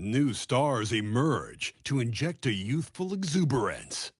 New stars emerge to inject a youthful exuberance.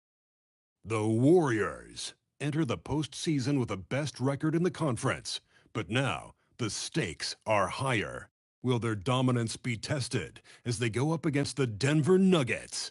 The Warriors enter the postseason with the best record in the conference, but now the stakes are higher. Will their dominance be tested as they go up against the Denver Nuggets?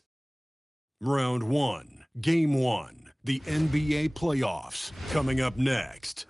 Round 1, Game 1, the NBA playoffs, coming up next.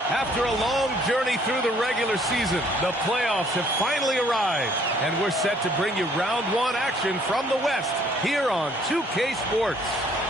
After a long journey through the regular season, the playoffs have finally arrived, and we're set to bring you round 1 action from the West here on 2K Sports.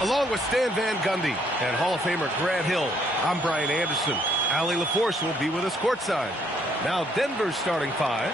Along with Stan Van Gundy and Hall of Famer Grant Hill, I'm Brian Anderson. Allie LaForce will be with us courtside. Now Denver's starting 5.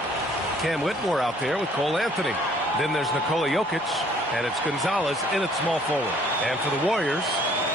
Cam Whitmore out there with Cole Anthony. Then there's Nikola Jokic, and it's Gonzalez in at small forward. And for the Warriors,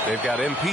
they've got MP.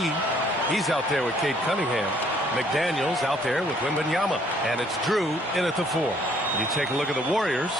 He's out there with Cade Cunningham. McDaniels out there with Wembanyama. And it's Drew in at the 4. You take a look at the Warriors.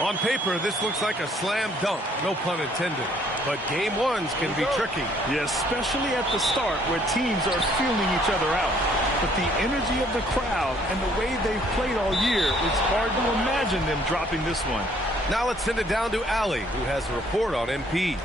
On paper, this looks like a slam dunk. No pun intended. But game 1s can be tricky. Yeah, especially at the start where teams are feeling each other out. But the energy of the crowd and the way they've played all year, it's hard to imagine them dropping this one. Now let's send it down to Allie, who has a report on MP.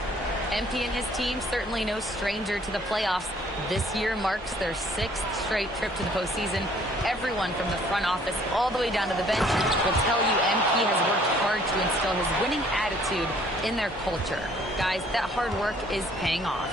MP and his team certainly no stranger to the playoffs. This year marks their 6th straight trip to the postseason. Everyone from the front office all the way down to the bench will tell you MP has worked hard to instill his winning attitude in their culture. Guys, that hard work is paying off.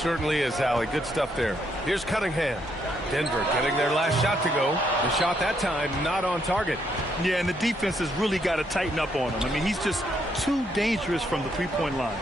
Certainly is, Allie. Good stuff there. Here's Cunningham. Denver getting their last shot to go. The shot that time not on target. Yeah, and the defense has really got to tighten up on him. I mean, he's just too dangerous from the three-point line.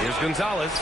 Here's Gonzalez.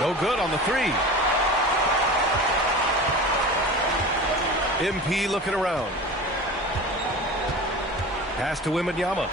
No good on the 3. MP looking around. Pass to Wembanyama.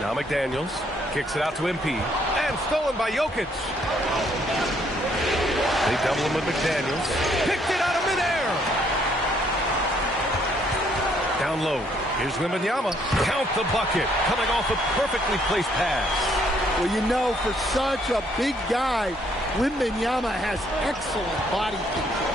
Now McDaniels kicks it out to MP. And stolen by Jokic. They double him with McDaniels. Picked it out of midair. Down low. Here's Wembanyama. Count the bucket. Coming off a perfectly placed pass. Well, you know, for such a big guy, Wembanyama has excellent body control.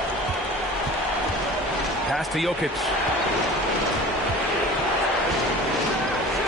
Pass to Jokic.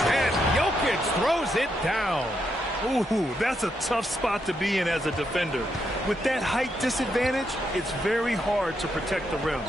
And Jokic throws it down. Ooh, that's a tough spot to be in as a defender. With that height disadvantage, it's very hard to protect the rim.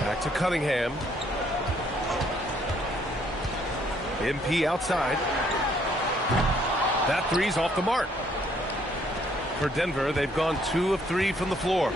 Back to Cunningham. MP outside. That 3's off the mark. For Denver, they've gone 2 of 3 from the floor.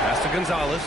Pass to Gonzalez.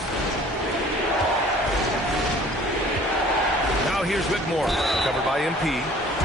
Now here's Whitmore, covered by MP.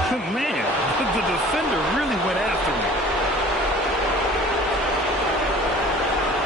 Oh, man, the defender really went after him.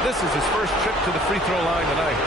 This is his first trip to the free throw line tonight.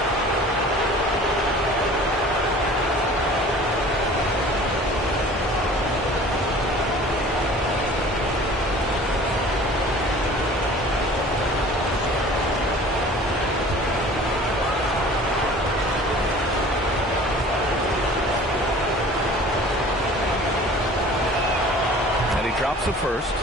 And he drops the first.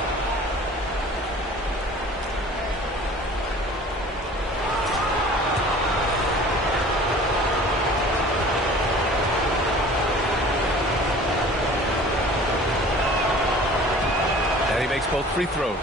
Both free throws.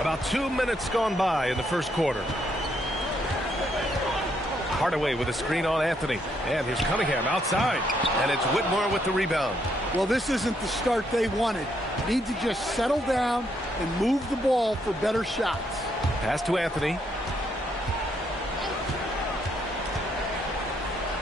About 2 minutes gone by in the first quarter. Hardaway with a screen on Anthony. And here's Cunningham outside. And it's Whitmore with the rebound. Well, this isn't the start they wanted. Need to just settle down and move the ball for better shots. Pass to Anthony.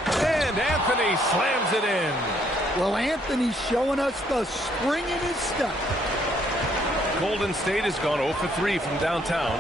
And Anthony slams it in. Well, Anthony's showing us the spring in his step. Golden State has gone 0 for 3 from downtown.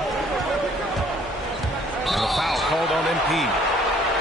And a foul called on MP.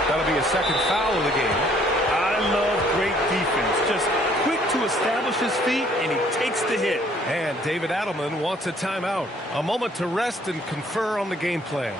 That'll be a second foul of the game. I love great defense. Just quick to establish his feet, and he takes the hit. And David Adelman wants a timeout. A moment to rest and confer on the game plan.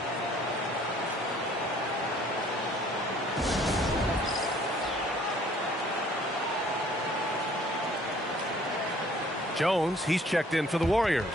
Jones, he's checked in for the Warriors.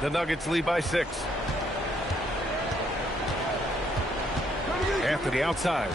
The Nuggets lead by 6. Anthony outside.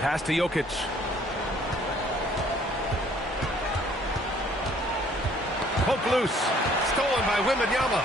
Pass to Jokic. Poke loose. Stolen by Wembanyama.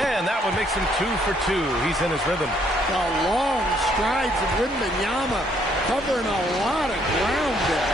And that one makes him 2 for 2. He's in his rhythm. The long strides of Wembanyama covering a lot of ground there.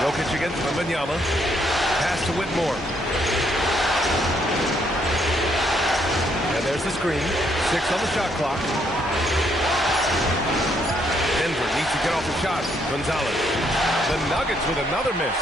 Jokic against Wembanyama. Pass to Whitmore. And there's the screen. 6 on the shot clock. Denver needs to get off the shot. Gonzalez. The Nuggets with another miss.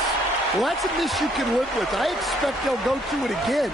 Well, that's a miss you can live with. I expect they'll go to it again,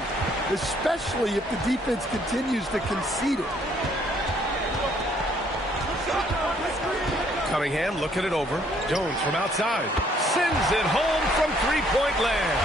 especially if the defense continues to concede it. Cunningham looking it over. Jones from outside. Sends it home from three-point land.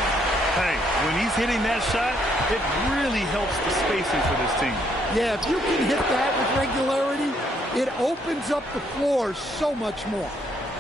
Hey, when he's hitting that shot, it really helps the spacing for this team. Yeah, if you can hit that with regularity, it opens up the floor so much more.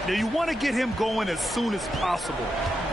Now, you want to get him going as soon as possible.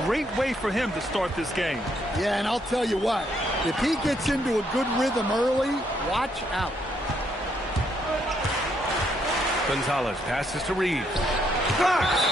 Great way for him to start this game. Yeah, and I'll tell you what, if he gets into a good rhythm early, watch out. Gonzalez passes to Reeves. Blocked!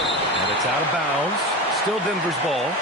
And it's out of bounds. Still Denver's ball.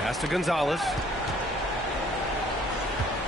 Pass to Gonzalez.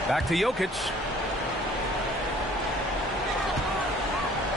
Back to Jokic.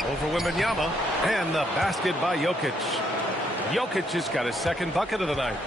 Over Wembanyama. And the basket by Jokic. Jokic has got his second bucket of the night.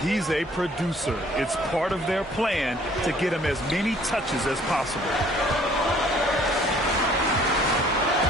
He's a producer. It's part of their plan to get him as many touches as possible.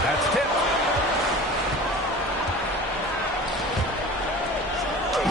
That's tipped.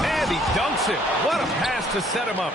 And he dunks it. What a pass to set him up.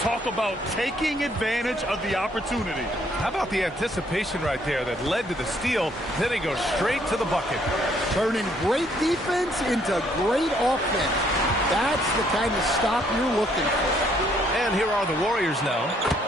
Talk about taking advantage of the opportunity. How about the anticipation right there that led to the steal? Then he goes straight to the bucket. Turning great defense into great offense. That's the kind of stop you're looking for. And here are the Warriors now.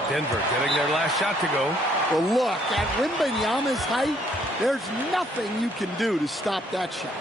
Denver getting their last shot to go. Well, look, at Wembanyama's height, there's nothing you can do to stop that shot.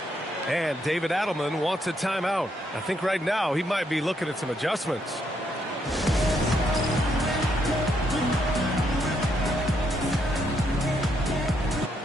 And David Adelman wants a timeout. I think right now he might be looking at some adjustments.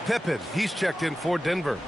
Pippen, he's checked in for Denver.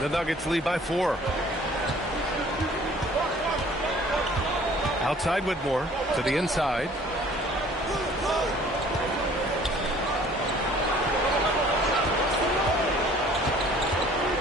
The Nuggets lead by 4. Outside Whitmore to the inside.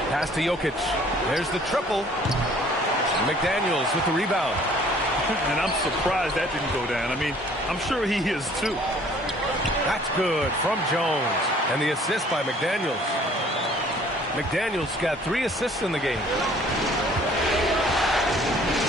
Pass to Jokic. There's the triple. McDaniels with the rebound. And I'm surprised that didn't go down. I mean, I'm sure he is too. That's good from Jones. And the assist by McDaniels. McDaniels got 3 assists in the game.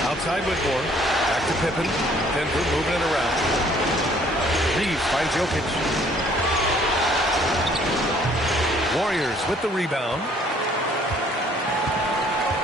Outside Whitmore. Back to Pippen. Denver moving it around. Reeves finds Jokic. Warriors with the rebound.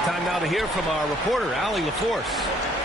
Time now to hear from our reporter, Allie LaForce.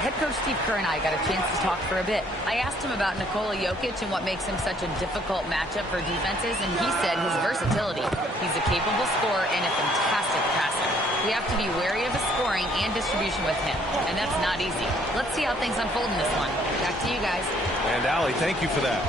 Head coach Steve Kerr and I got a chance to talk for a bit. I asked him about Nikola Jokic and what makes him such a difficult matchup for defenses, and he said his versatility. He's a capable scorer and a fantastic passer. We have to be wary of his scoring and distribution with him, and that's not easy. Let's see how things unfold in this one. Back to you guys. And Allie, thank you for that.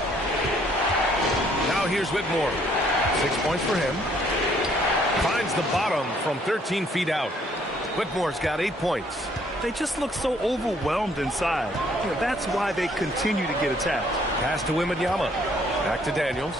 Now here's Whitmore. 6 points for him. Finds the bottom from 13 feet out. Whitmore's got 8 points. They just look so overwhelmed inside. You know, that's why they continue to get attacked. Pass to Wembanyama. Back to Daniels.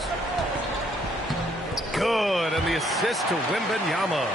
Good, and the assist to Wembanyama.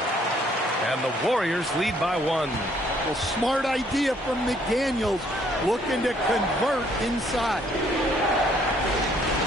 And the Warriors lead by 1. Well, smart idea from McDaniels, looking to convert inside.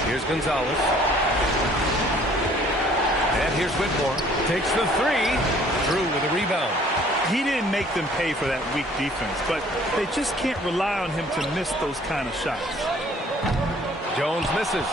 Here's Gonzalez. And here's Whitmore. Takes the 3. Drew with a rebound. He didn't make them pay for that weak defense, but they just can't rely on him to miss those kind of shots. Jones misses.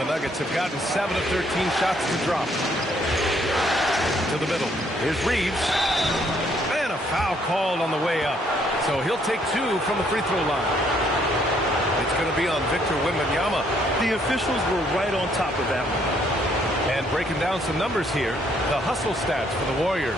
The Nuggets have gotten 7 of 13 shots to drop. To the middle. Here's Reeves. And a foul called on the way up. So he'll take 2 from the free throw line. It's going to be on Victor Wembanyama. The officials were right on top of that one. And breaking down some numbers here, the hustle stats for the Warriors.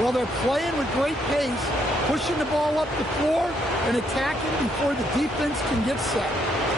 Well, they're playing with great pace, pushing the ball up the floor and attacking before the defense can get set.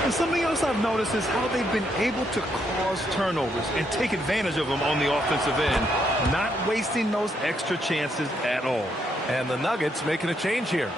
And something else I've noticed is how they've been able to cause turnovers and take advantage of them on the offensive end, not wasting those extra chances at all. And the Nuggets making a change here.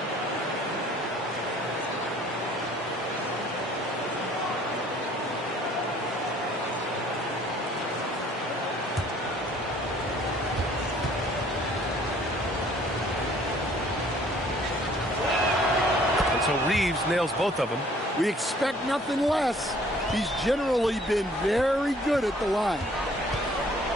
So Reeves nails both of them. We expect nothing less. He's generally been very good at the line.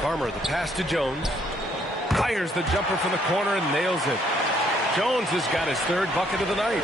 Farmer, the pass to Jones. Fires the jumper from the corner and nails it. Jones has got his 3rd bucket of the night.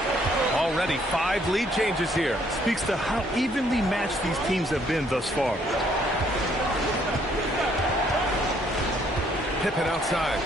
Already 5 lead changes here. Speaks to how evenly matched these teams have been thus far. Pippen outside.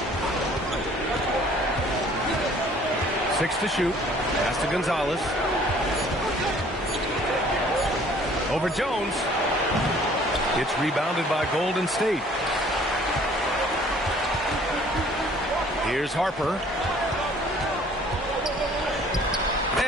6 to shoot. Pass to Gonzalez. Over Jones. It's rebounded by Golden State. Here's Harper.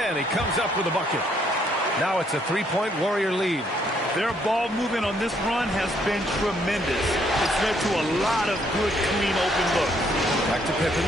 And he comes up with a bucket. Now it's a 3-point Warrior lead. Their ball movement on this run has been tremendous. It's led to a lot of good, clean, open looks. Back to Pippen.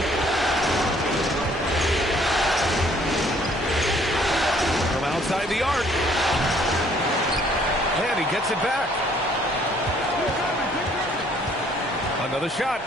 Outside the arc. And he gets it back. Another shot.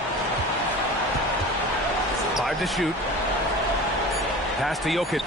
5 to shoot. Pass to Jokic.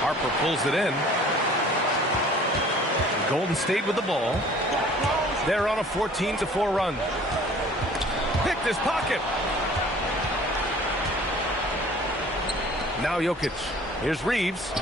Harper pulls it in. Golden State with the ball. They're on a 14-4 run. Picked his pocket. Now Jokic. Here's Reeves.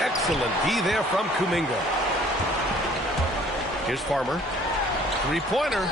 Excellent D there from Kuminga. Here's Farmer. 3-pointer.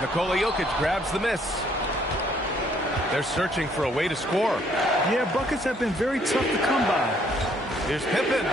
Nikola Jokic grabs the miss. They're searching for a way to score. Yeah, buckets have been very tough to come by. Here's Pippen.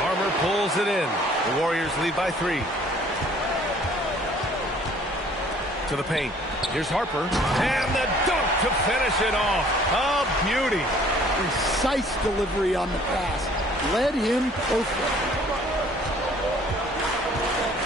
Farmer pulls it in. The Warriors lead by 3. To the paint. Here's Harper. And the dunk to finish it off. A beauty. Precise delivery on the pass. Led him perfect.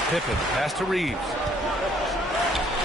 Pippen, pass to Reeves.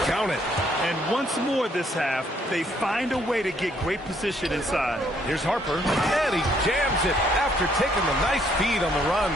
Count it. And once more this half, they find a way to get great position inside. Here's Harper. And he jams it after taking the nice feed on the run.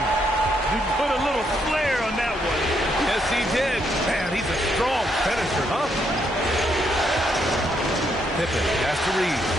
He put a little flair on that one. Yes, he did. Man, he's a strong finisher, huh? Pippen, pass to Reeves.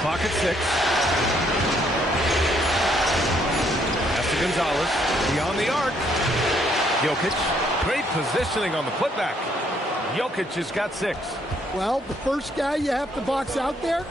Clock at 6. Pass to Gonzalez. Beyond the arc. Jokic. Great positioning on the putback. Jokic has got 6. Well, the first guy you have to box out there,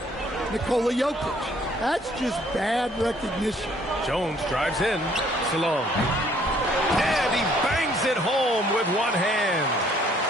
Nikola Jokic. That's just bad recognition. Jones drives in. Salone. And he bangs it home with one hand.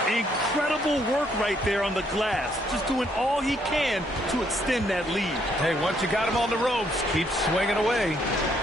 Incredible work right there on the glass. Just doing all he can to extend that lead. Hey, once you got him on the ropes, keep swinging away.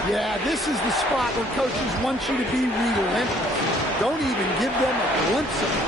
Yeah, this is the spot where coaches want you to be relentless. Don't even give them a glimpse of it.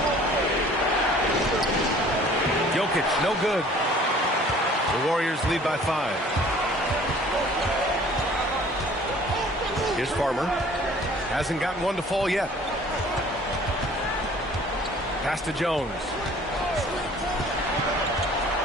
Jokic, no good. The Warriors lead by 5. Here's Farmer. Hasn't gotten one to fall yet. Pass to Jones.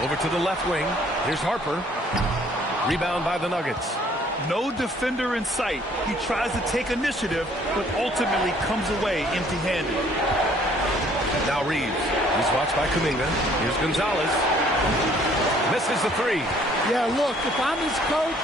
Over to the left wing. Here's Harper. Rebound by the Nuggets. No defender in sight. He tries to take initiative, but ultimately comes away empty-handed. Now Reeves. He's watched by Kuminga. Here's Gonzalez. Misses the three. Yeah, look, if I'm his coach,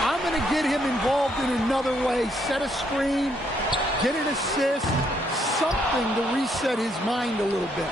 I'm going to get him involved in another way. Set a screen, get an assist, something to reset his mind a little bit.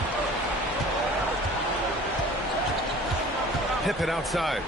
Pippen outside.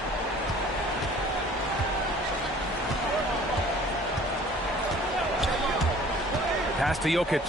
Pass to Jokic.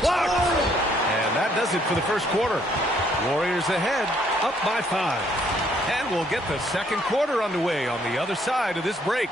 Blocked! And that does it for the first quarter. Warriors ahead, up by 5. And we'll get the second quarter underway on the other side of this break.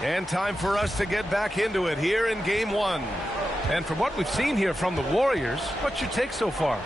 And time for us to get back into it here in Game 1. And from what we've seen here from the Warriors, what's your take so far?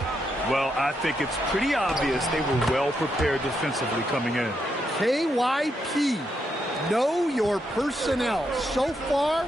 Well, I think it's pretty obvious they were well prepared defensively coming in. KYP, know your personnel. So far,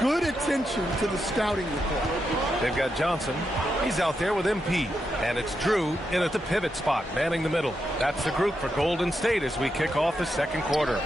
good attention to the scouting report. They've got Johnson. He's out there with MP. And it's Drew in at the pivot spot, manning the middle. That's the group for Golden State as we kick off the second quarter.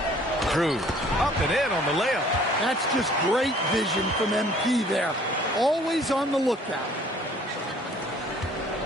Drew up and in on the layup. That's just great vision from MP there. Always on the lookout.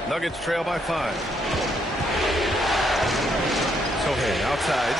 Nuggets trail by 5. Sochan outside.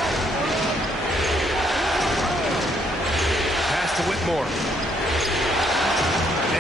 Pass to Whitmore.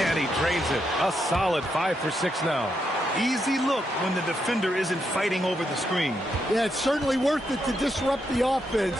And he drains it. A solid 5 for 6 now. Easy look when the defender isn't fighting over the screen. Yeah, it's certainly worth it to disrupt the offense.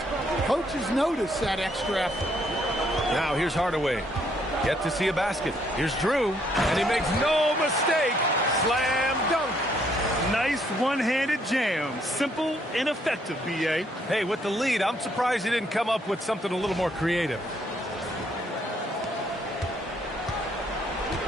Coaches notice that extra effort. Now here's Hardaway. Yet to see a basket. Here's Drew, and he makes no mistake. Slam dunk. Nice one-handed jam. Simple and effective, B.A. Hey, with the lead, I'm surprised he didn't come up with something a little more creative.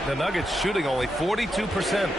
The Nuggets shooting only 42%.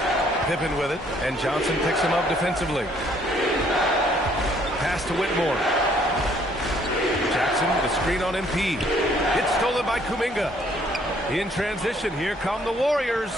Pippen with it, and Johnson picks him up defensively. Pass to Whitmore. Jackson with a screen on MP. It's stolen by Kuminga. In transition, here come the Warriors.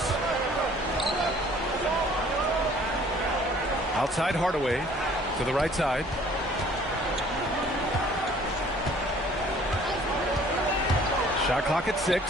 Outside Hardaway to the right side. Shot clock at 6.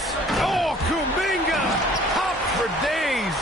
Oh, Kuminga! Up for days!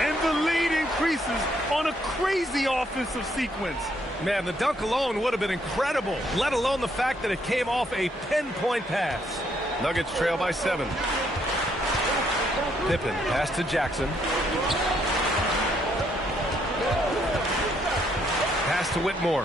And the lead increases on a crazy offensive sequence. Man, the dunk alone would have been incredible, let alone the fact that it came off a pinpoint pass. Nuggets trail by 7. Pippen pass to Jackson. Pass to Whitmore.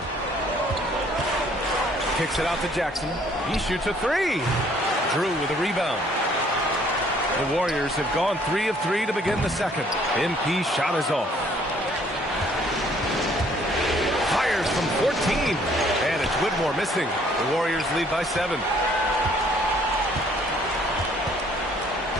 Kicks it out to Jackson. He shoots a 3. Drew with a rebound. The Warriors have gone 3 of 3 to begin the second. MP shot is off. Fires from 14. And it's Whitmore missing. The Warriors lead by 7.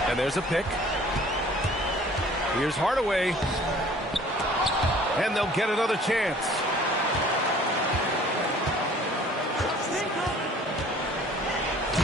And there's a pick. Here's Hardaway. And they'll get another chance.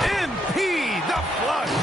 MP, the flush.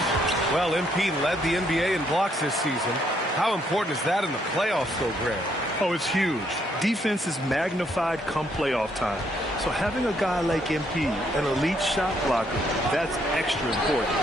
Well, MP led the NBA in blocks this season. How important is that in the playoffs, though, Grant? Oh, it's huge. Defense is magnified come playoff time. So having a guy like MP, an elite shot blocker, that's extra important.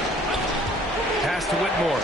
Pass to Whitmore.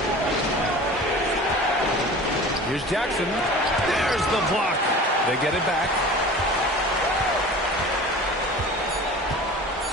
Here's Jackson. There's the block. They get it back.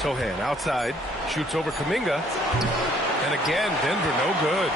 Sochan outside. Shoots over Kuminga. And again, Denver no good.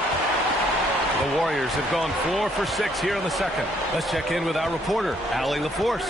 The Warriors have gone 4 for 6 here in the second. Let's check in with our reporter, Allie LaForce.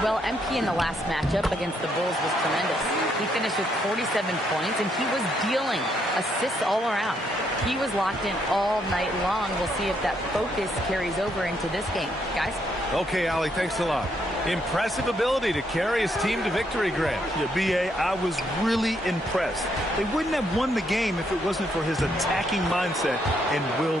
Well, MP in the last matchup against the Bulls was tremendous. He finished with 47 points, and he was dealing assists all around. He was locked in all night long. We'll see if that focus carries over into this game. Guys? Okay, Allie, thanks a lot. Impressive ability to carry his team to victory, Grant. Yeah, B.A., I was really impressed. They wouldn't have won the game if it wasn't for his attacking mindset and will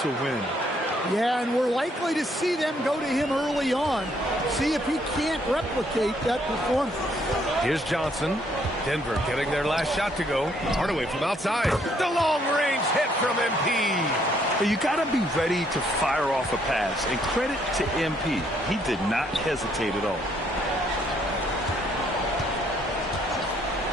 to win. Yeah, and we're likely to see them go to him early on. See if he can't replicate that performance. Here's Johnson. Denver getting their last shot to go. Hardaway from outside. The long-range hit from MP. But you got to be ready to fire off a pass. And credit to MP. He did not hesitate at all.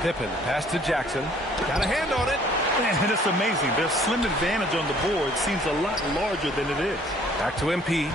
Pippen, pass to Jackson. Got a hand on it. And it's amazing. Their slim advantage on the board seems a lot larger than it is. Back to MP.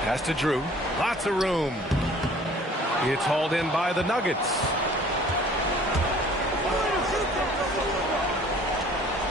Pass to Drew. Lots of room. It's hauled in by the Nuggets.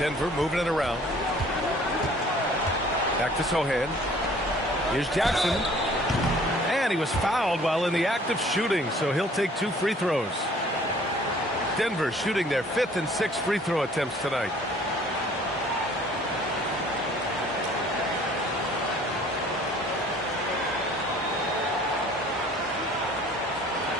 Denver moving it around. Back to Sohan. Here's Jackson. And he was fouled while in the act of shooting, so he'll take 2 free throws. Denver shooting their 5th and 6th free throw attempts tonight.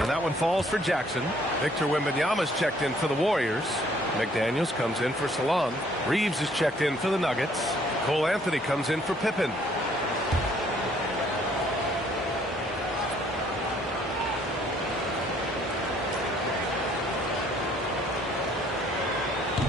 And that one falls for Jackson. Victor Wembanyama's checked in for the Warriors. McDaniels comes in for Salon. Reeves is checked in for the Nuggets. Cole Anthony comes in for Pippen.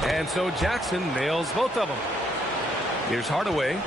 And so Jackson nails both of them. Here's Hardaway.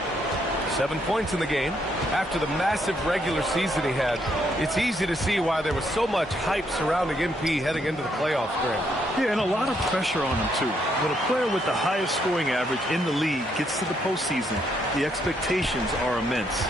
7 points in the game. After the massive regular season he had, it's easy to see why there was so much hype surrounding MP heading into the playoffs, Grant. Yeah, and a lot of pressure on him, too. When a player with the highest scoring average in the league gets to the postseason, the expectations are immense.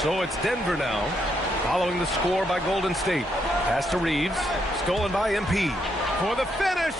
So it's Denver now, following the score by Golden State. Pass to Reeves, stolen by MP. For the finish!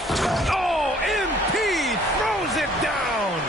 Oh, MP throws it down!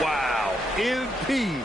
Wow, MP.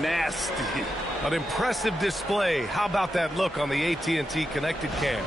Nasty. An impressive display. How about that look on the AT&T connected cam?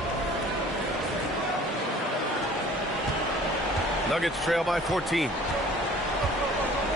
Nuggets trail by 14.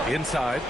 Inside.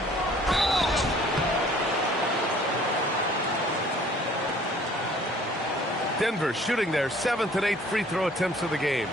Denver shooting their 7th and 8th free throw attempts of the game.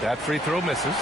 That free throw misses.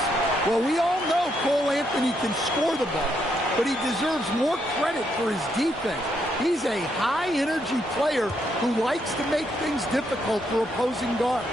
Well, we all know Cole Anthony can score the ball, but he deserves more credit for his defense. He's a high-energy player who likes to make things difficult for opposing guards.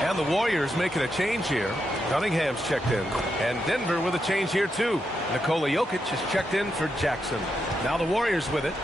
And the Warriors making a change here. Cunningham's checked in. And Denver with a change here, too. Nikola Jokic is checked in for Jackson. Now the Warriors with it.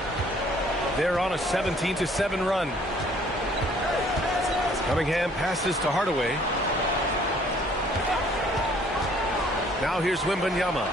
They're on a 17-7 run. Cunningham passes to Hardaway. Now here's Wembanyama.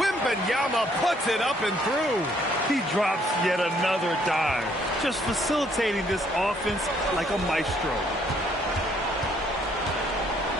Wembanyama puts it up and through. He drops yet another dime, just facilitating this offense like a maestro.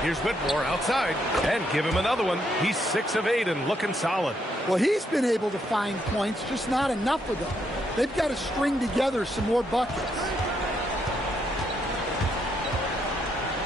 Here's Whitmore outside, and give him another one. He's 6 of 8 and looking solid. Well, he's been able to find points, just not enough of them. They've got to string together some more buckets.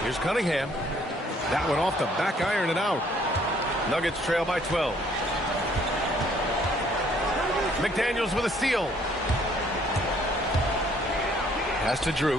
Here's Cunningham. That one off the back iron and out. Nuggets trail by 12. McDaniels with a steal. Pass to Drew.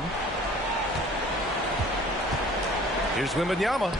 Here's Wembanyama.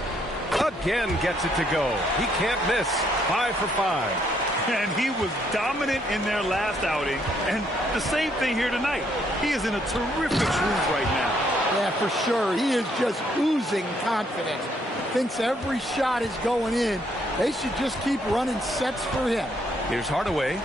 Again gets it to go. He can't miss. 5 for 5. And he was dominant in their last outing. And the same thing here tonight. He is in a terrific groove right now. Yeah, for sure. He is just oozing confidence. Thinks every shot is going in. They should just keep running sets for him. Here's Hardaway.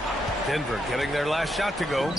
Denver getting their last shot to go.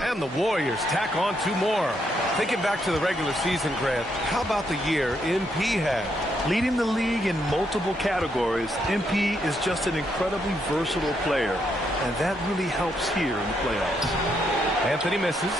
And the Warriors tack on 2 more. Thinking back to the regular season, Grant, how about the year MP had? Leading the league in multiple categories, MP is just an incredibly versatile player. And that really helps here in the playoffs. Anthony misses.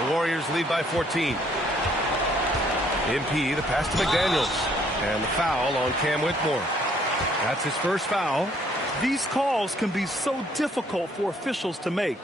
The Warriors lead by 14. MP, the pass to McDaniels. And the foul on Cam Whitmore. That's his first foul. These calls can be so difficult for officials to make.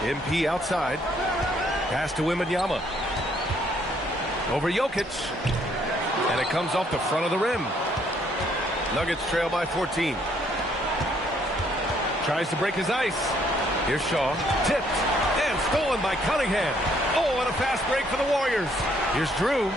MP outside. Pass to Wembanyama. Over Jokic. And it comes off the front of the rim. Nuggets trail by 14. Tries to break his ice. Here's Shaw. Tipped. And stolen by Cunningham. Oh, and a fast break for the Warriors. Here's Drew.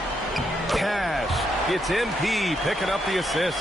Cash. It's MP picking up the assist.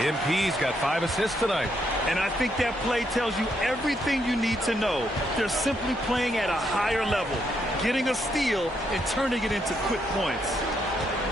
MP's got 5 assists tonight. And I think that play tells you everything you need to know. They're simply playing at a higher level, getting a steal and turning it into quick points.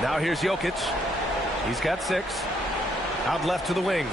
Now here's Jokic. He's got 6. Out left to the wing.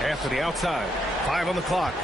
Anthony outside. 5 on the clock.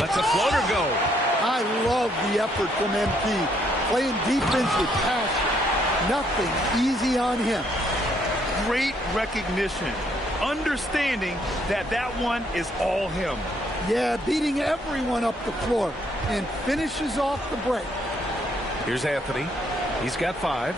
Lets a floater go. I love the effort from MP. Playing defense with passion. Nothing easy on him. Great recognition. Understanding that that one is all him. Yeah, beating everyone up the floor and finishes off the break. Here's Anthony. He's got 5.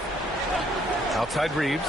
Outside Reeves.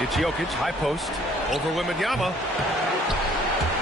It's Jokic, high post. Over Wembanyama.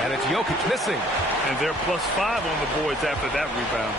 And it's Jokic missing. And they're +5 on the boards after that rebound.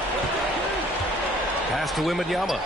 Pass to Wembanyama.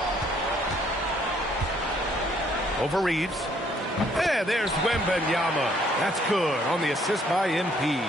Over Reeves. And there's Wembanyama. That's good on the assist by MP.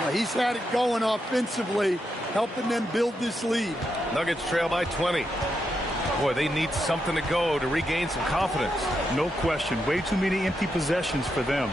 Well, he's had it going offensively, helping them build this lead. Nuggets trail by 20. Boy, they need something to go to regain some confidence. No question. Way too many empty possessions for them.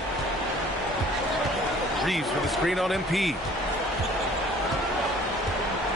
Reeves with the screen on MP.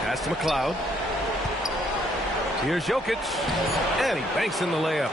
Pass to McLeod. Here's Jokic. And he banks in the layup.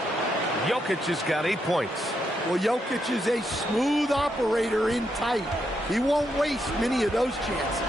Jokic has got 8 points. Well, Jokic is a smooth operator in tight. He won't waste many of those chances.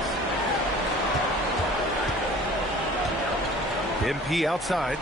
MP outside.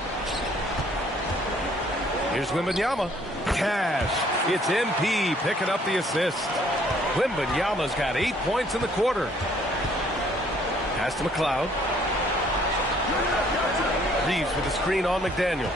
Here's Wembanyama. Cash. It's MP picking up the assist. Wembanyama's got 8 points in the quarter. Pass to McLeod. Reeves with the screen on McDaniels.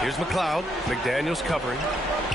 Here's McLeod. McDaniels covering.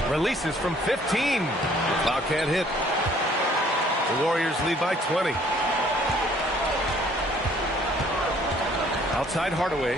Releases from 15. McLeod can't hit. The Warriors lead by 20. Outside Hardaway.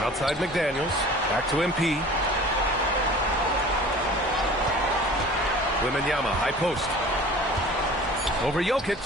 Outside McDaniels. Back to MP. Wembanyama, high post. Over Jokic.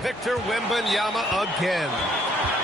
Victor Wembanyama again.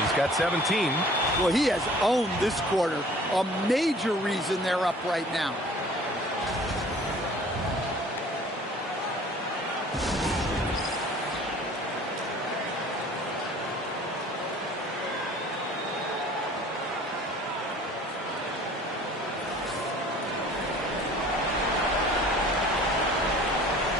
He's got 17. Well, he has owned this quarter. A major reason they're up right now.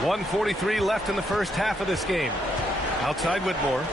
.143 left in the first half of this game. Outside Whitmore.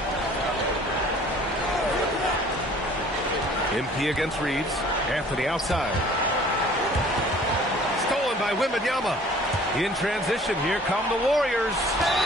MP against Reeves. Anthony outside. Stolen by Wembanyama. In transition, here come the Warriors.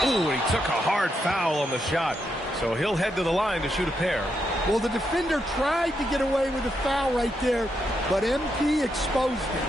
Ooh, he took a hard foul on the shot. So he'll head to the line to shoot a pair. Well, the defender tried to get away with a foul right there, but MP exposed him.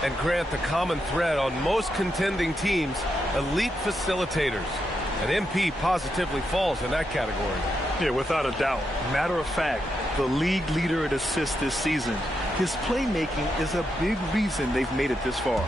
And Grant, the common thread on most contending teams, elite facilitators. And MP positively falls in that category. Yeah, without a doubt. Matter of fact, the league leader at assists this season. His playmaking is a big reason they've made it this far.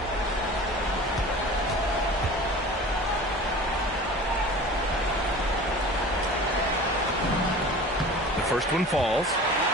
The first one falls.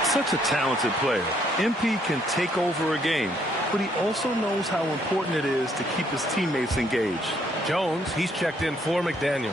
Such a talented player. MP can take over a game, but he also knows how important it is to keep his teammates engaged. Jones, he's checked in for McDaniels.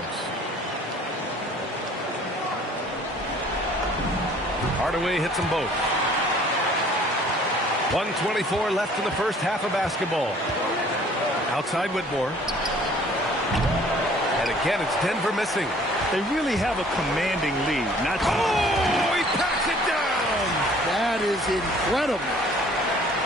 Hardaway hits them both. 1:24 left in the first half of basketball. Outside Whitmore. And again, it's Denver missing. They really have a commanding lead. Oh, he packs it down! That is incredible.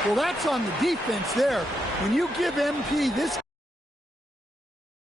Well, that's on the defense there. When you give MP this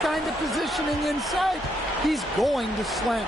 kind of positioning inside, he's going to slam it.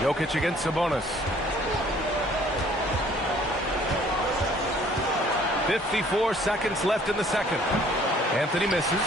Jokic against Sabonis. 54 seconds left in the second. Anthony misses.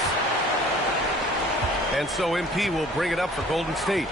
And so MP will bring it up for Golden State.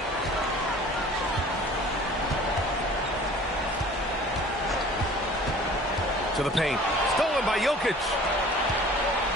To the paint. Stolen by Jokic.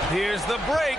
Here's the break.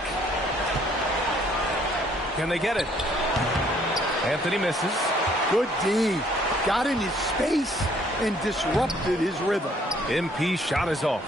Can they get it? Anthony misses. Good D. Got in his space and disrupted his rhythm. MP shot is off.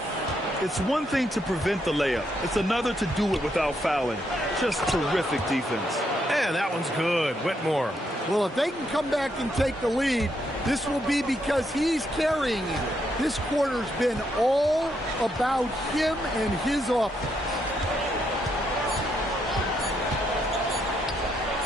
It's one thing to prevent the layup. It's another to do it without fouling. Just terrific defense. And that one's good. Whitmore. Well, if they can come back and take the lead, this will be because he's carrying it. This quarter's been all about him and his offense.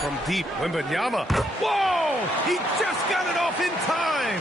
From deep, Wembanyama. Whoa! He just got it off in time.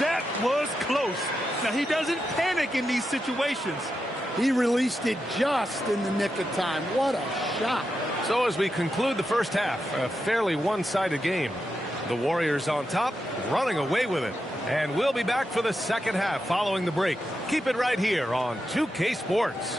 That was close. Now, he doesn't panic in these situations. He released it just in the nick of time. What a shot. So as we conclude the first half, a fairly one-sided game. The Warriors on top, running away with it. And we'll be back for the second half following the break. Keep it right here on 2K Sports.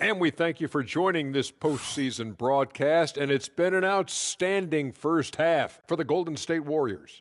And we thank you for joining this postseason broadcast, and it's been an outstanding first half for the Golden State Warriors.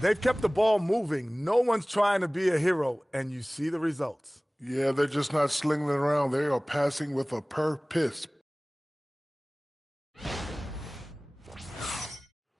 They've kept the ball moving. No one's trying to be a hero, and you see the results. Yeah, they're just not slinging it around. They are passing with a purpose.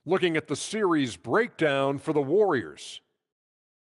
Looking at the series breakdown for the Warriors.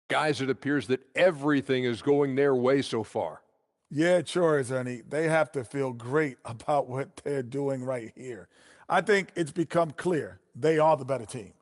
Guys, it appears that everything is going their way so far. Yeah, it sure is, Ernie. They have to feel great about what they're doing right here. I think it's become clear they are the better team.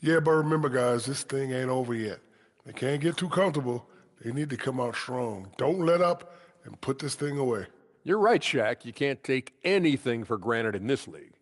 Yeah, but remember, guys, this thing ain't over yet. They can't get too comfortable. They need to come out strong. Don't let up and put this thing away. You're right, Shaq. You can't take anything for granted in this league.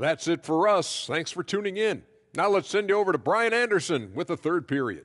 That's it for us. Thanks for tuning in. Now let's send you over to Brian Anderson with the third period.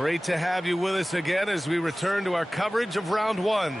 Great to have you with us again as we return to our coverage of round one.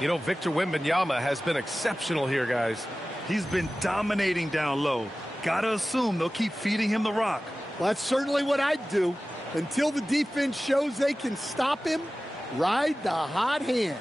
You know, Victor Wembanyama has been exceptional here, guys. He's been dominating down low. Gotta assume they'll keep feeding him the rock. Well, that's certainly what I'd do. Until the defense shows they can stop him, ride the hot hand.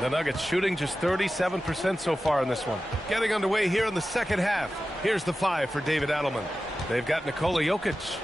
The Nuggets shooting just 37% so far in this one. Getting underway here in the second half. Here's the five for David Adelman. They've got Nikola Jokic.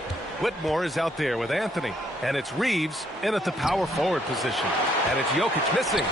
Whitmore is out there with Anthony. And it's Reeves in at the power forward position. And it's Jokic missing.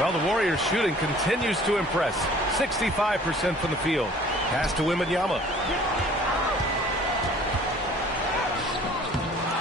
Well, the Warriors shooting continues to impress. 65% from the field. Pass to Wembanyama.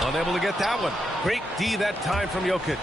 Unable to get that one. Great D that time from Jokic.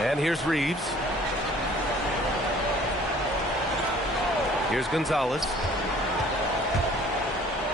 And here's Reeves. Here's Gonzalez.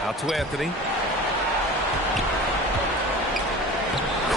Out to Anthony.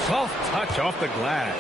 Soft touch off the glass.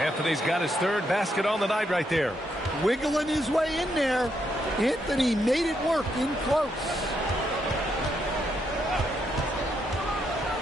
Anthony's got his third basket on the night right there. Wiggling his way in there. Anthony made it work in close.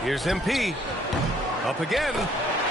Here's MP. Up again.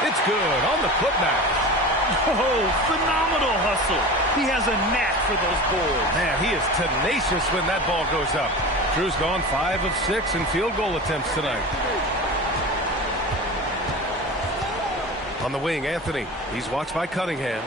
It's good on the putback. Oh, phenomenal hustle. He has a knack for those boards. Man, he is tenacious when that ball goes up. Drew's gone 5 of 6 in field goal attempts tonight. On the wing, Anthony. He's watched by Cunningham.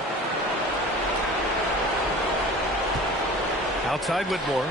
Outside Whitmore.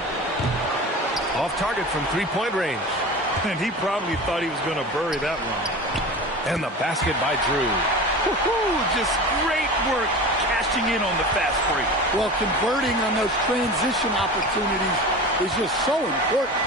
Off target from three-point range. And he probably thought he was going to bury that one. And the basket by Drew. Just great work cashing in on the fast break. Well, converting on those transition opportunities is just so important.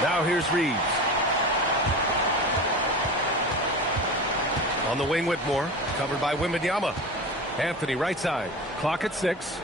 Now here's Reeves. On the wing, Whitmore, covered by Wembanyama. Anthony right side. Clock at 6.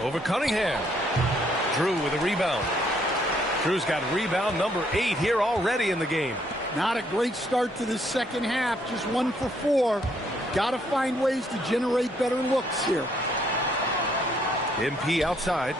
Over Cunningham. Drew with a rebound. Drew's got rebound number 8 here already in the game. Not a great start to the second half. Just 1 for 4. Got to find ways to generate better looks here. MP outside.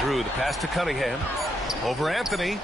Drew, the pass to Cunningham. Over Anthony.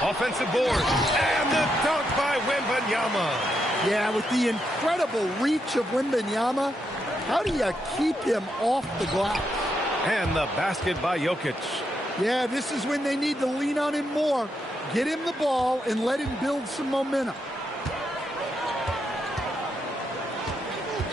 Offensive board. And the dunk by Wembanyama. Yeah, with the incredible reach of Wembanyama, how do you keep him off the glass? And the basket by Jokic. Yeah, this is when they need to lean on him more. Get him the ball and let him build some momentum.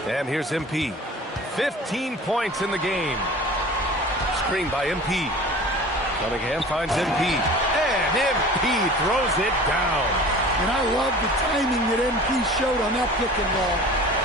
And here's MP. 15 points in the game. Screen by MP. Cunningham finds MP. And MP throws it down. And I love the timing that MP showed on that pick and roll.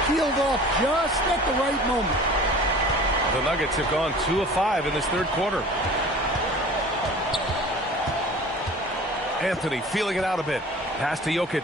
Peeled off just at the right moment. The Nuggets have gone 2 of 5 in this third quarter. Anthony feeling it out a bit. Pass to Jokic.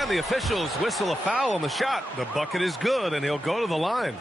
And the officials whistle a foul on the shot. The bucket is good, and he'll go to the line.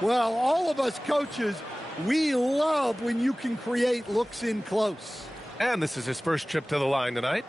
Well, all of us coaches, we love when you can create looks in close. And this is his first trip to the line tonight.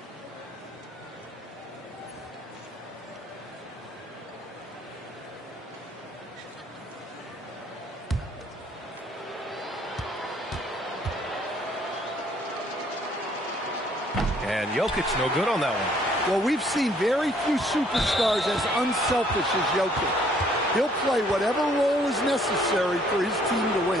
And Jokic no good on that one. Well, we've seen very few superstars as unselfish as Jokic. He'll play whatever role is necessary for his team to win.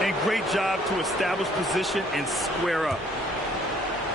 And great job to establish position and square up.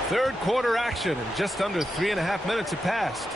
Third quarter action, and just under 3.5 minutes have passed.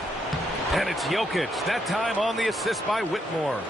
And it's Jokic, that time on the assist by Whitmore.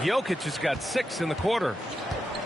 Jokic has got 6 in the quarter.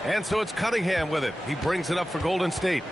And so it's Cunningham with it. He brings it up for Golden State.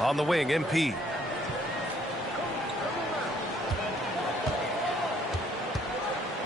On the wing, MP.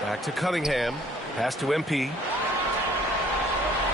Back to Cunningham. Pass to MP.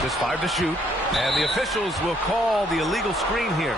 Just 5 to shoot. And the officials will call the illegal screen here.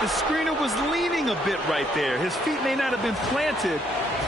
The screener was leaning a bit right there. His feet may not have been planted.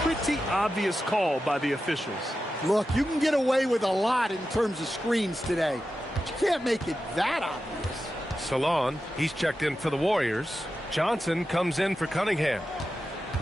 Pretty obvious call by the officials. Look, you can get away with a lot in terms of screens today. But you can't make it that obvious. Salon, he's checked in for the Warriors. Johnson comes in for Cunningham.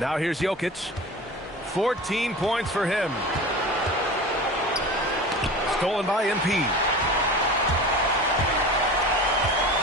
Now here's Jokic. 14 points for him. Stolen by MP.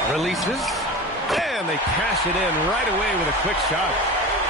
Releases. And they cash it in right away with a quick shot.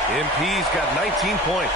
MP's got 19 points.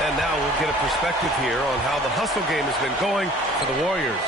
And now we'll get a perspective here on how the hustle game has been going for the Warriors.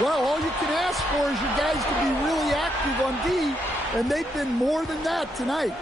Well, all you can ask for is your guys to be really active on D, and they've been more than that tonight.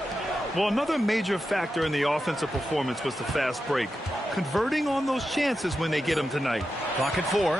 Well, another major factor in the offensive performance was the fast break. Converting on those chances when they get them tonight. Clock at 4.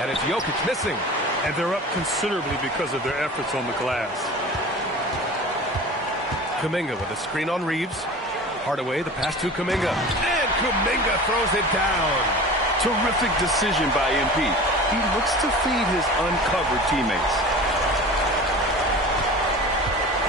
And it's Jokic missing. And they're up considerably because of their efforts on the glass. Kuminga with a screen on Reeves. Hardaway, the pass to Kuminga. And Kuminga throws it down. Terrific decision by MP. He looks to feed his uncovered teammates.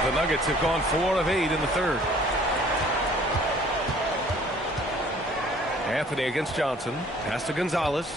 The Nuggets have gone 4 of 8 in the third. Anthony against Johnson. Pass to Gonzalez.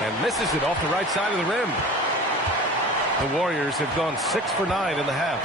And misses it off the right side of the rim. The Warriors have gone 6 for 9 in the half.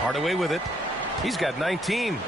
Hardaway with it. He's got 19.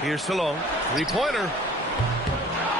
Here's Salon. Three-pointer.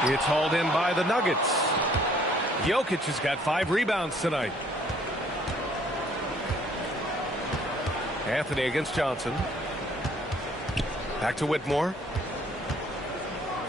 It's hauled in by the Nuggets. Jokic has got 5 rebounds tonight. Anthony against Johnson. Back to Whitmore.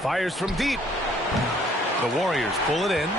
Fires from deep. The Warriors pull it in.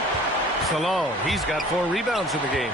Salon, he's got 4 rebounds in the game.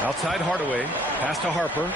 Outside Hardaway. Pass to Harper.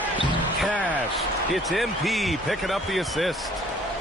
Cash. It's MP picking up the assist.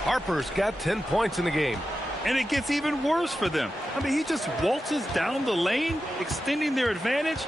Harper's got 10 points in the game. And it gets even worse for them. I mean, he just waltzes down the lane, extending their advantage.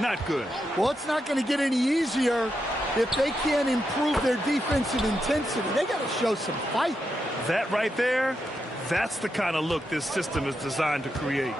Not good. Well, it's not going to get any easier if they can't improve their defensive intensity. They got to show some fight. That right there, that's the kind of look this system is designed to create.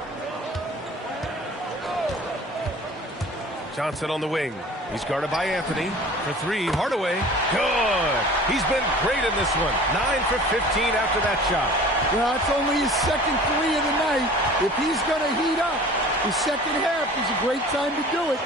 Johnson on the wing. He's guarded by Anthony. For three, Hardaway. Good. He's been great in this one. 9 for 15 after that shot. Well, it's only his second three of the night. If he's going to heat up, the second half is a great time to do it.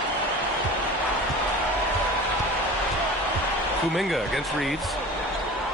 Kuminga against Reeves.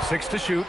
6 to shoot.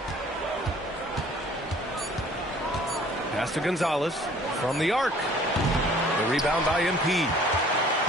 Pass to Gonzalez from the arc. The rebound by MP.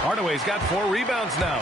Hardaway's got 4 rebounds now.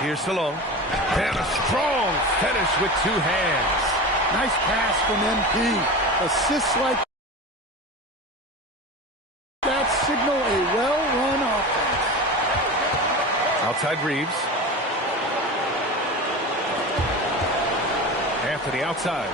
Here's Salon. And a strong finish with 2 hands. Nice pass from MP. Assists like that signal a well-run offense. Outside Reeves. Anthony outside.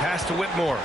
Pass to Whitmore.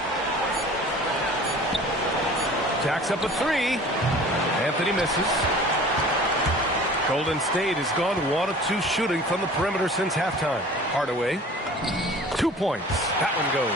Jacks up a 3. Anthony misses. Golden State has gone 1 of 2 shooting from the perimeter since halftime. Hardaway. 2 points. That one goes.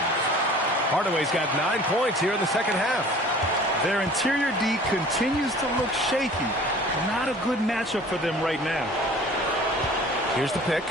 Hardaway's got 9 points here in the second half. Their interior D continues to look shaky. Not a good matchup for them right now. Here's the pick.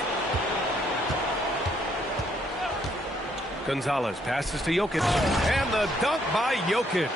Gonzalez passes to Jokic. And the dunk by Jokic.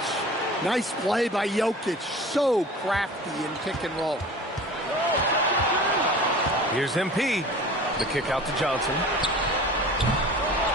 Nice play by Jokic. So crafty in pick and roll. Here's MP. The kick out to Johnson.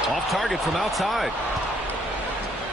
Off target from outside.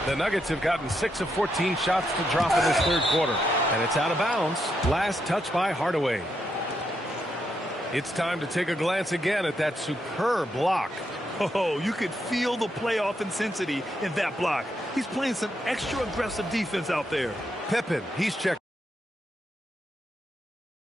The Nuggets have gotten 6 of 14 shots to drop in this third quarter. And it's out of bounds. Last touch by Hardaway. It's time to take a glance again at that superb block. Oh, you could feel the playoff intensity in that block. He's playing some extra aggressive defense out there. Pippen, he's checked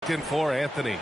in for Anthony.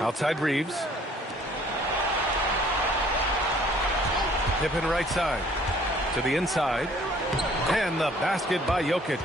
Outside Reeves. Pippen right side to the inside. And the basket by Jokic.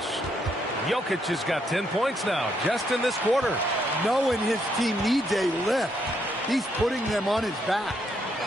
Jokic has got 10 points now just in this quarter. Knowing his team needs a lift, he's putting them on his back.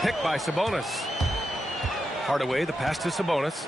Picked by Sabonis. Hardaway, the pass to Sabonis.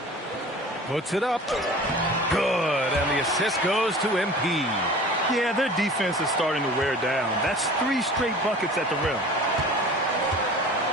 Puts it up. Good. And the assist goes to MP. Yeah, their defense is starting to wear down. That's 3 straight buckets at the rim.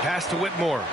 Pass to Whitmore.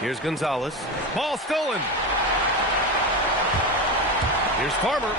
Here's Gonzalez. Ball stolen. Here's Farmer.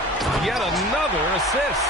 Yet another assist.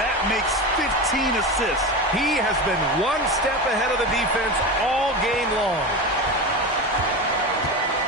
That makes 15 assists. He has been 1 step ahead of the defense all game long.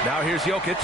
Now here's Jokic.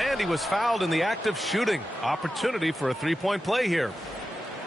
And he was fouled in the act of shooting. Opportunity for a 3-point play here.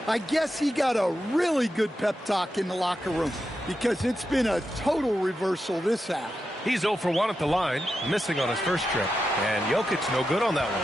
I guess he got a really good pep talk in the locker room because it's been a total reversal this half. He's 0 for 1 at the line, missing on his first trip. And Jokic no good on that one.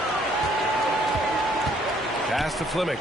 Pass to Fleming.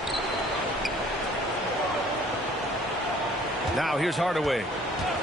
Now here's Hardaway.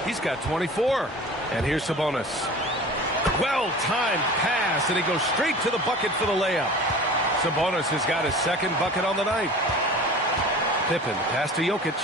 He's got 24. And here's Sabonis. Well-timed pass, and he goes straight to the bucket for the layup. Sabonis has got his second bucket on the night. Pippen, pass to Jokic.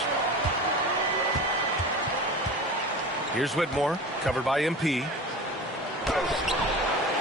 Here's Whitmore, covered by MP.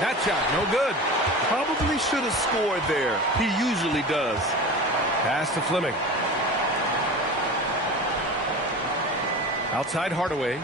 That shot, no good. Probably should have scored there. He usually does. Pass to Fleming. Outside Hardaway.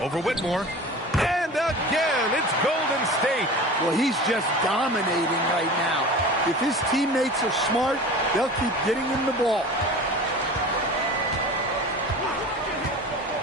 Over Whitmore. And again, it's Golden State. Well, he's just dominating right now. If his teammates are smart, they'll keep getting him the ball.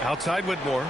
Outside Whitmore.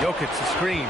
Jokic the screen.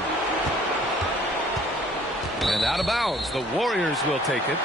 And out of bounds. The Warriors will take it.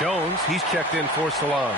Jones, he's checked in for Salon.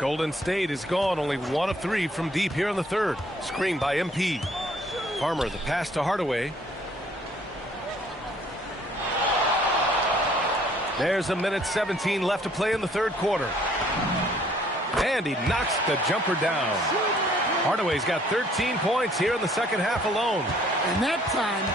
Golden State is gone, only 1 of 3 from deep here in the third. Screen by MP. Farmer, the pass to Hardaway. There's a minute 17 left to play in the third quarter. And he knocks the jumper down. Hardaway's got 13 points here in the second half alone. And that time,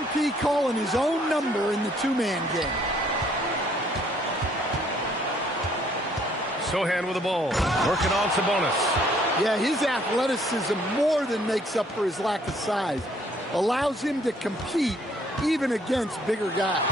MP calling his own number in the two-man game. Sohan with the ball, working on Sabonis. Yeah, his athleticism more than makes up for his lack of size. Allows him to compete even against bigger guys.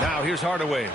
Now here's Hardaway.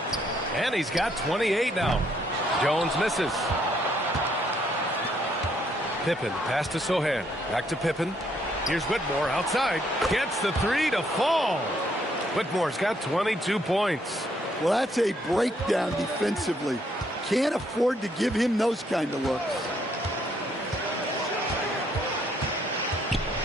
And he's got 28 now. Jones misses. Pippen, pass to Sohan. Back to Pippen. Here's Whitmore outside. Gets the three to fall. Whitmore's got 22 points. Well, that's a breakdown defensively. Can't afford to give him those kind of looks.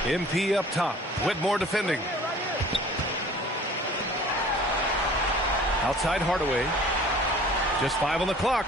MP up top. Whitmore defending. Outside Hardaway. Just 5 on the clock.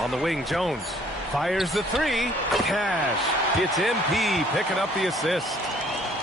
On the wing, Jones. Fires the three. Cash. It's MP picking up the assist.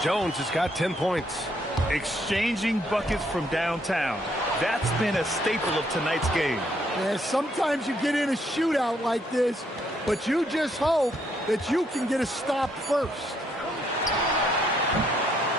Jones has got 10 points. Exchanging buckets from downtown. That's been a staple of tonight's game. Yeah, sometimes you get in a shootout like this, but you just hope that you can get a stop first.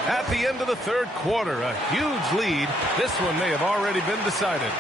At the end of the third quarter, a huge lead. This one may have already been decided.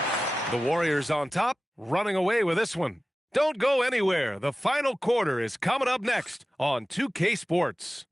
The Warriors on top, running away with this one. Don't go anywhere. The final quarter is coming up next on 2K Sports.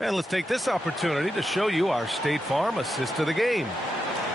And let's take this opportunity to show you our State Farm assist to the game.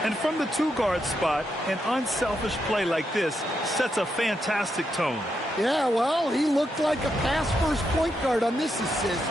And from the two-guard spot, an unselfish play like this sets a fantastic tone. Yeah, well, he looked like a pass-first point guard on this assist.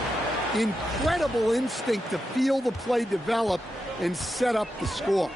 Incredible instinct to feel the play develop and set up the score.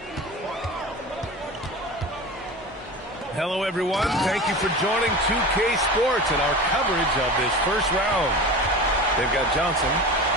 Hello, everyone. Thank you for joining 2K Sports and our coverage of this first round. They've got Johnson,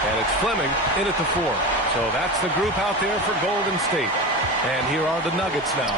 and it's Fleming in at the 4. So that's the group out there for Golden State. And here are the Nuggets now.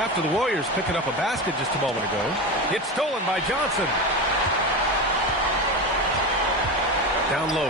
After the Warriors picking up a basket just a moment ago, it's stolen by Johnson. Down low.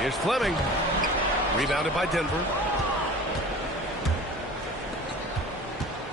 Here's Fleming. Rebounded by Denver.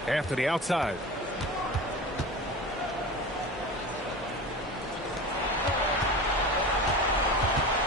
Anthony outside.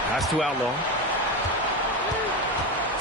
Pass to Outlaw.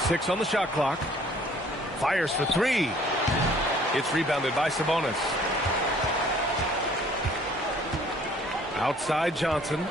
6 on the shot clock. Fires for 3. It's rebounded by Sabonis. Outside Johnson.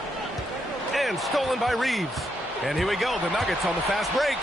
And stolen by Reeves. And here we go. The Nuggets on the fast break.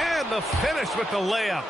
And the finish with the layup.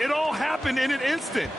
It all happened in an instant.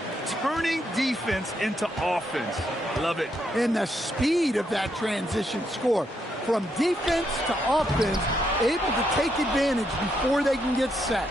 Turning defense into offense. Love it. And the speed of that transition score. From defense to offense, able to take advantage before they can get set.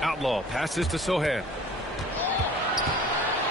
Outlaw passes to Sohan.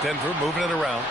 Denver moving it around.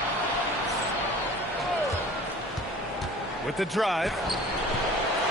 With the drive.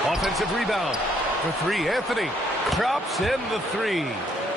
Offensive rebound. For 3, Anthony drops in the 3.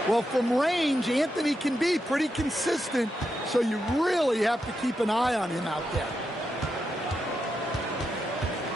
Well, from range, Anthony can be pretty consistent, so you really have to keep an eye on him out there.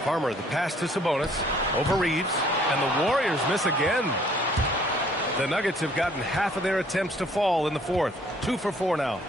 Farmer, the pass to Sabonis. Over Reeves. And the Warriors miss again. The Nuggets have gotten half of their attempts to fall in the fourth. 2 for 4 now.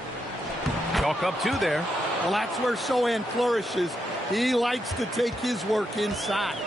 Chalk up 2 there. Well, that's where Sohan flourishes. He likes to take his work inside.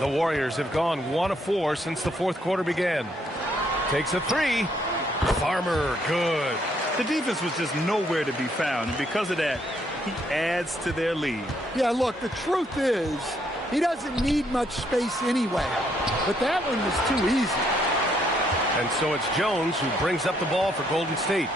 The Warriors have gone 1 of 4 since the fourth quarter began. Takes a 3. Farmer, good. The defense was just nowhere to be found, and because of that, he adds to their lead. Yeah, look, the truth is, he doesn't need much space anyway, but that one was too easy. And so it's Jones who brings up the ball for Golden State.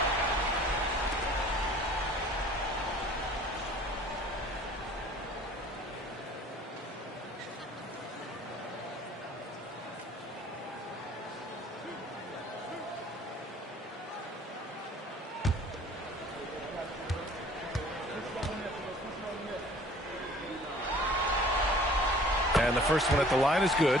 And the first one at the line is good.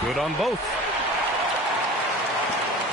Good on both.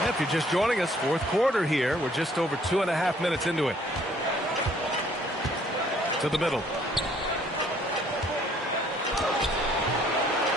If you're just joining us, fourth quarter here. We're just over 2.5 minutes into it. To the middle.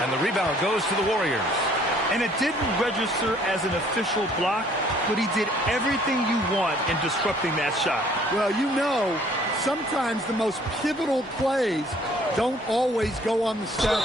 And the rebound goes to the Warriors. And it didn't register as an official block, but he did everything you want in disrupting that shot. Well, you know, sometimes the most pivotal plays don't always go on the step.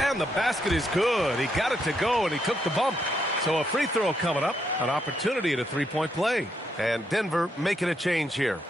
And the basket is good. He got it to go, and he took the bump. So a free throw coming up, an opportunity at a three-point play. And Denver making a change here.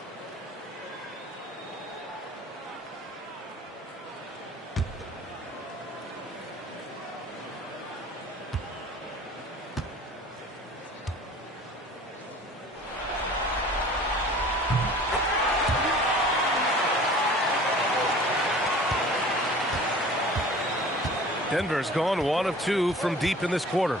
Denver's gone 1 of 2 from deep in this quarter.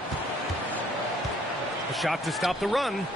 A shot to stop the run.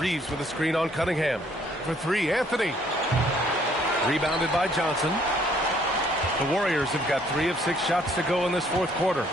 Reeves with a screen on Cunningham. For 3, Anthony. Rebounded by Johnson. The Warriors have got 3 of 6 shots to go in this fourth quarter.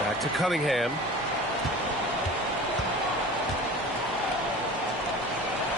Back to Cunningham.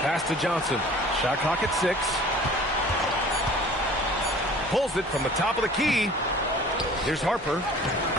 Pass to Johnson. Shot clock at 6. Pulls it from the top of the key. Here's Harper.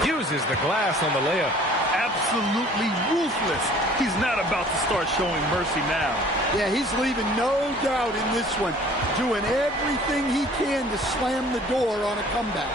Uses the glass on the layup. Absolutely ruthless. He's not about to start showing mercy now. Yeah, he's leaving no doubt in this one. Doing everything he can to slam the door on a comeback.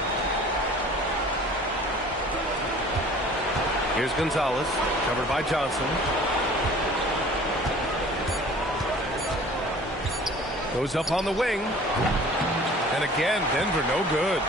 Here's Gonzalez. Covered by Johnson. Goes up on the wing. And again, Denver no good.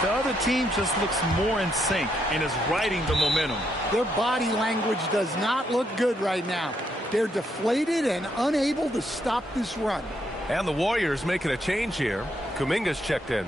The other team just looks more in sync and is riding the momentum. Their body language does not look good right now. They're deflated and unable to stop this run. And the Warriors making a change here. Kuminga's checked in.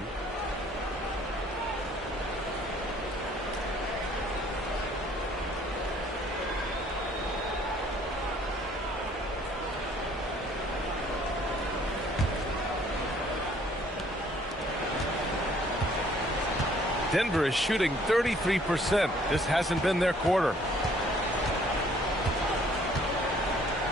Denver is shooting 33%. This hasn't been their quarter.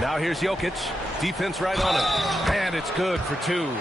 Now here's Jokic. Defense right on it. And it's good for 2.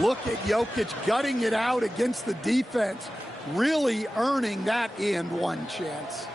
Look at Jokic gutting it out against the defense. Really earning that and one chance.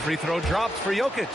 Free throw dropped for Jokic.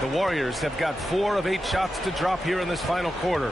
The Warriors have got 4 of 8 shots to drop here in this final quarter.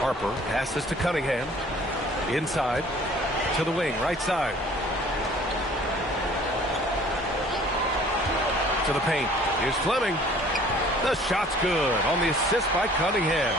Harper passes to Cunningham. Inside to the wing, right side. To the paint. Here's Fleming. The shot's good on the assist by Cunningham.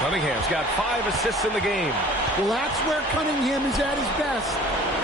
Cunningham's got 5 assists in the game. Well, that's where Cunningham is at his best.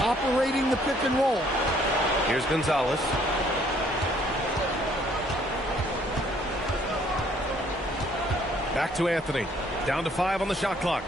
Operating the pick and roll. Here's Gonzalez. Back to Anthony. Down to 5 on the shot clock.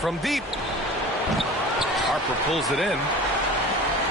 From deep. Harper pulls it in.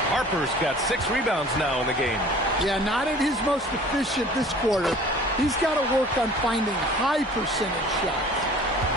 Harper's got 6 rebounds now in the game. Yeah, not at his most efficient this quarter. He's got to work on finding high percentage shots.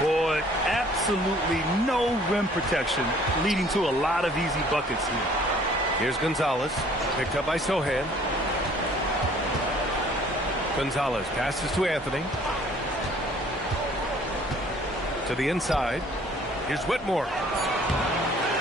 Boy, absolutely no rim protection, leading to a lot of easy buckets here. Here's Gonzalez, picked up by Sohan. Gonzalez passes to Anthony. To the inside. Here's Whitmore.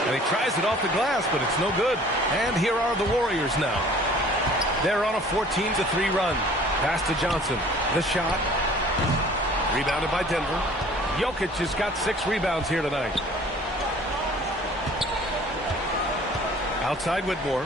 And he tries it off the glass, but it's no good. And here are the Warriors now. They're on a 14-3 run. Pass to Johnson. The shot. Rebounded by Denver. Jokic has got 6 rebounds here tonight. Outside Whitmore.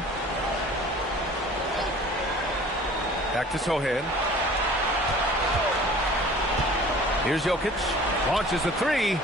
Back to Sohan. Here's Jokic. Launches a 3.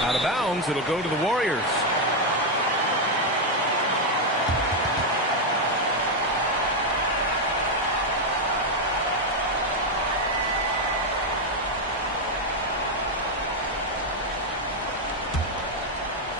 Out of bounds. It'll go to the Warriors.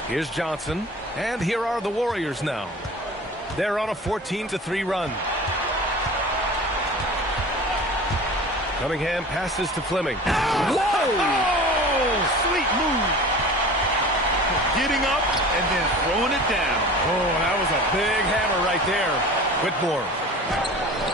Here's Johnson. And here are the Warriors now. They're on a 14-3 run. Cunningham passes to Fleming. Whoa! Oh, sweet move. Getting up and then throwing it down. Oh, that was a big hammer right there. Whitmore.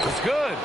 It's good.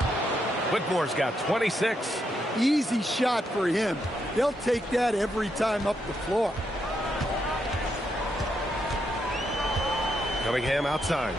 Whitmore's got 26. Easy shot for him. They'll take that every time up the floor. Cunningham outside.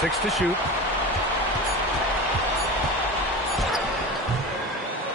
Six to shoot.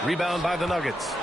Rebound by the Nuggets.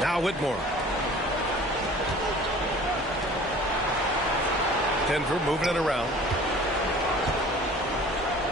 Now Whitmore. Denver moving it around.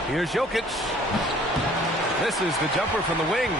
Here's Jokic. Misses the jumper from the wing.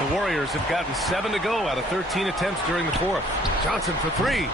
The Warriors have gotten 7 to go out of 13 attempts during the fourth. Johnson for 3.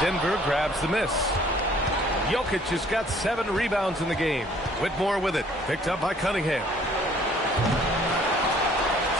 Denver grabs the miss. Jokic has got 7 rebounds in the game. Whitmore with it. Picked up by Cunningham.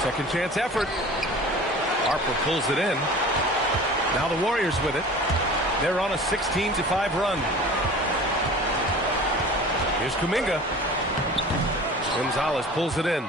Second chance effort. Harper pulls it in. Now the Warriors with it. They're on a 16-5 run. Here's Kuminga. Gonzalez pulls it in.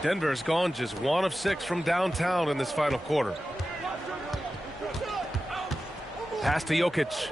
Denver's gone just 1 of 6 from downtown in this final quarter. Pass to Jokic.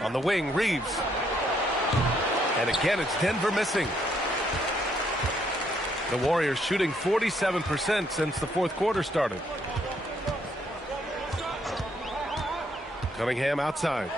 On the wing, Reeves. And again, it's Denver missing. The Warriors shooting 47% since the fourth quarter started. Cunningham outside.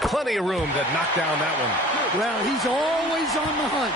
Plenty of room to knock down that one. Well, he's always on the hunt.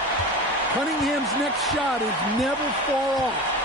Cunningham's next shot is never far off.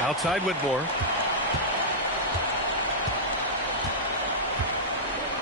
Outside Whitmore.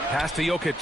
Pass to Jokic.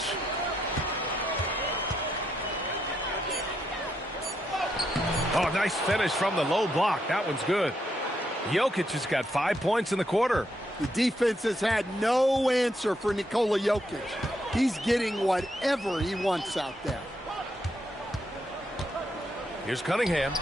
Oh, nice finish from the low block. That one's good. Jokic has got 5 points in the quarter. The defense has had no answer for Nikola Jokic. He's getting whatever he wants out there. Here's Cunningham.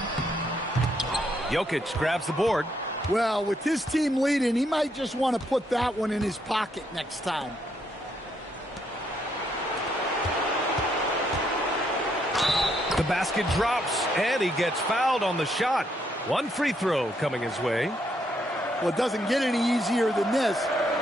Jokic grabs the board. Well, with his team leading, he might just want to put that one in his pocket next time. The basket drops, and he gets fouled on the shot. 1 free throw coming his way. Well, it doesn't get any easier than this.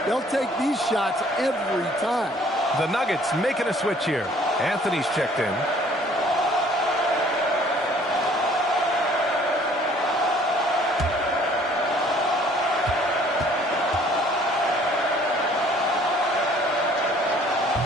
They'll take these shots every time. The Nuggets making a switch here. Anthony's checked in.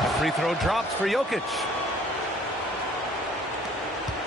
The free throw drops for Jokic.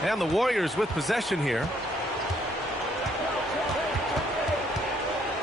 And the Warriors with possession here.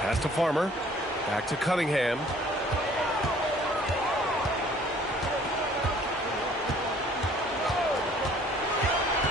Pass to Farmer. Back to Cunningham.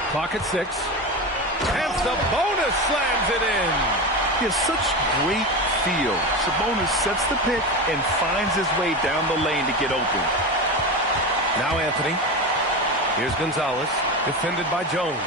Clock at 6. And Sabonis slams it in. He has such great feel. Sabonis sets the pick and finds his way down the lane to get open. Now Anthony. Here's Gonzalez. Defended by Jones.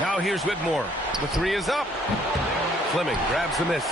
Now here's Whitmore. The 3 is up. Fleming grabs the miss.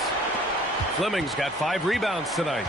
Fleming's got 5 rebounds tonight.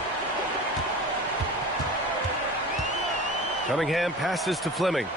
Cunningham passes to Fleming.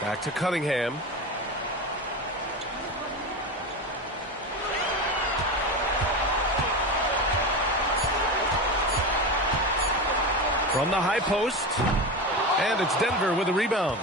Back to Cunningham. from the high post. And it's Denver with a rebound.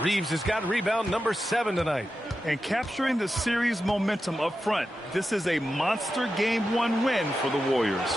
Reeves has got rebound number 7 tonight. And capturing the series momentum up front. This is a monster Game 1 win for the Warriors.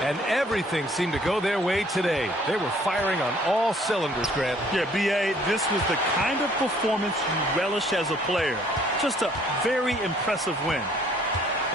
And everything seemed to go their way today. They were firing on all cylinders, Grant. Yeah, B.A., this was the kind of performance you relish as a player. Just a very impressive win.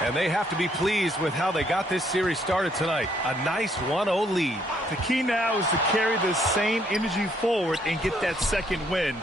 And they have to be pleased with how they got this series started tonight. A nice 1-0 lead. The key now is to carry this same energy forward and get that second win.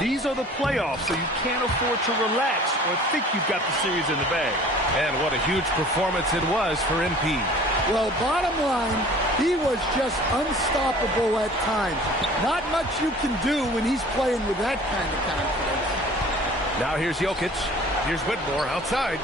These are the playoffs, so you can't afford to relax or think you've got the series in the bag. And what a huge performance it was for MP. Well, bottom line, he was just unstoppable at times. Not much you can do when he's playing with that kind of confidence. Now here's Jokic. Here's Whitmore outside.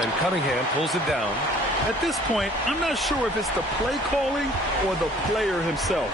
And Cunningham pulls it down. At this point, I'm not sure if it's the play calling or the player himself.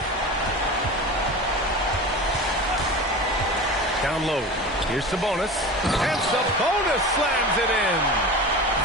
Down low. Here's Sabonis. And Sabonis slams it in.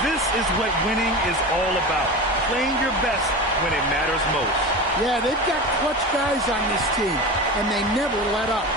This is what winning is all about. Playing your best when it matters most. Yeah, they've got clutch guys on this team, and they never let up.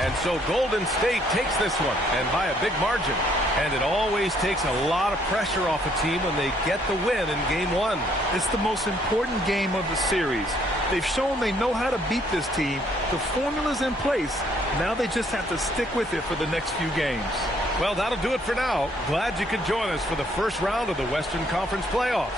And so Golden State takes this one, and by a big margin. And it always takes a lot of pressure off a team when they get the win in Game 1. It's the most important game of the series. They've shown they know how to beat this team. The formula's in place. Now they just have to stick with it for the next few games. Well, that'll do it for now. Glad you could join us for the first round of the Western Conference playoffs.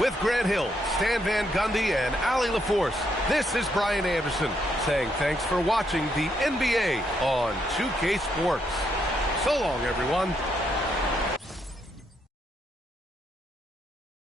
With Grant Hill, Stan Van Gundy, and Allie LaForce, this is Brian Anderson saying thanks for watching the NBA on 2K Sports. So long, everyone.